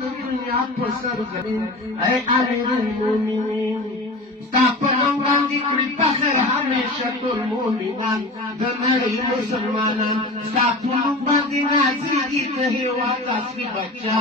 दुनिया पर सरजमीन ऐ अमीरुल मोमिनीन तापन बांधी कृपा कर हमेशा तुल मोमिनान दनड़ी मुसलमानान तापन बांधी नाजी की कहे वाका सी बच्चा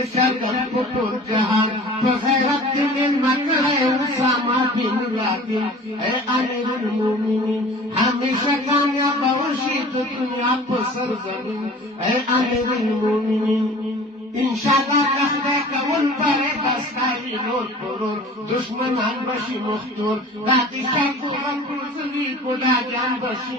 ऐसा कंपुर जहान फखैरत में मकड़े उसामा बिन लादेन ऐ अमीरुल मोमिनीन हमेशा कामयाब होशी तो दुनिया पर सरजमीन ऐ अमीरुल मोमिनीन इंशाअल्लाह कहते कौन परे बस्ताई नूर पुरूर दुश्मनान बशी मुख्तूर बादशाह को रंगुजली को दाजान बशी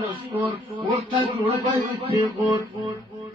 नस्कोर उर्ता जुड़बई फिगोर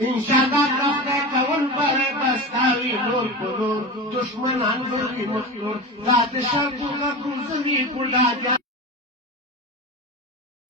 इंशाअल्लाह कहते कौन परे बस्ताई नूर पुरूर दुश्मनान बशी मुख्तूर बादशाह को रंगुजली को दाजान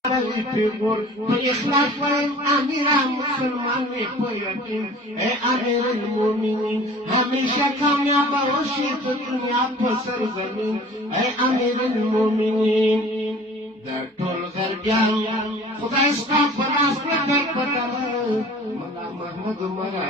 तो इखलास पर अमीरा मुसलमान में यकीन है अमीरुल मोमिनीन हमेशा कामयाब होशी तो दुनिया पर सरजमीन है अमीरुल मोमिनीन दर्टोल गर्बियान खुदा इसका फरास में कर पता मला महमूद मरा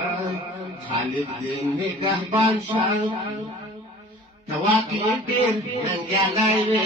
खालिद दिन निगहबान शाह तवाकी देर नंग्यालाइवे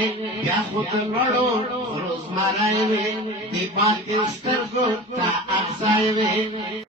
या खुद लड़ो रोज माराइवे दीपा के स्तर को ता अफसाइवे